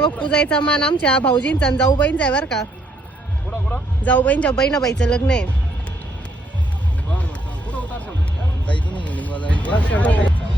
देवक पूजायचा मान आमच्या भाऊजींचा आणि जाऊबाईंचा आहे बरं का. जाऊबाईंच्या बहिणाबाईचं लग्न आहे.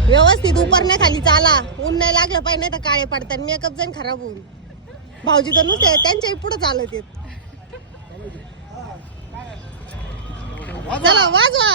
व्यवस्थित उपरण्याखाली चाला, ऊन नाही लागलं पाहिजे, नाही तर काळे पडतात, मेकअप जाईन खराब होऊन. भाऊजी तर नुसते त्यांच्याही पुढे चालत येत. चला वाजवा.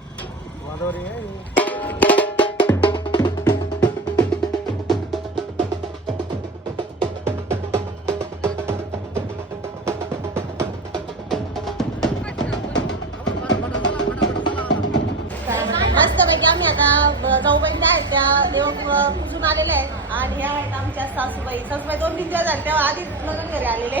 मस्त पैकी आम्ही आता जाऊबाई त्या आहेत त्या देव पूजून आलेल्या आहेत. आणि ह्या आहेत आमच्या सासूबाई. 2-3 दिवस झाले तेव्हा आधीच लग्न घरी आलेले.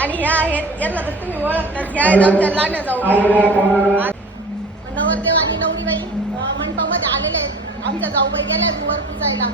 आणि ह्या आहेत, यांना तर तुम्ही ओळखतात, ह्या आहेत आमच्या लहान्या जाऊबाई. नवरदेव आणि नवरीबाई मंडपामध्ये आलेले आहेत. आमच्या जाऊबाई गेल्या आहेत वर पूजायला.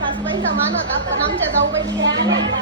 सासूबाईंचा मान होता पण आमच्या जाऊबाई ह्या आहेत.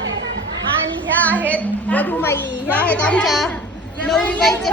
आणि ह्या आहेत वधूमाई. ह्या आहेत आमच्या नवरीबाईच्या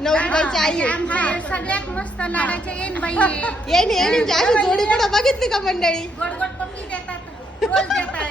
नवरीबाईची आई आहे. सगळ्यात मस्त लाडाच्या येईन बाई येईन अशी जोडी कुठं बघितली का मंडळी. गोड गोड पप्पी देतात, रोज देतात.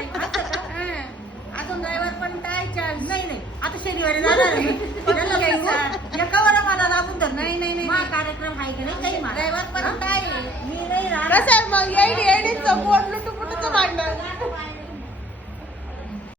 अजून ड्रायव्हर पण काय चार्ज नाही. आता शनिवारी जाणार एकावर मला लागून तर नाही कार्यक्रम आहे की नाही काही ड्रायव्हर पण काय मी नाही राहणार. कसं आहे मग येईन येईनचं बोट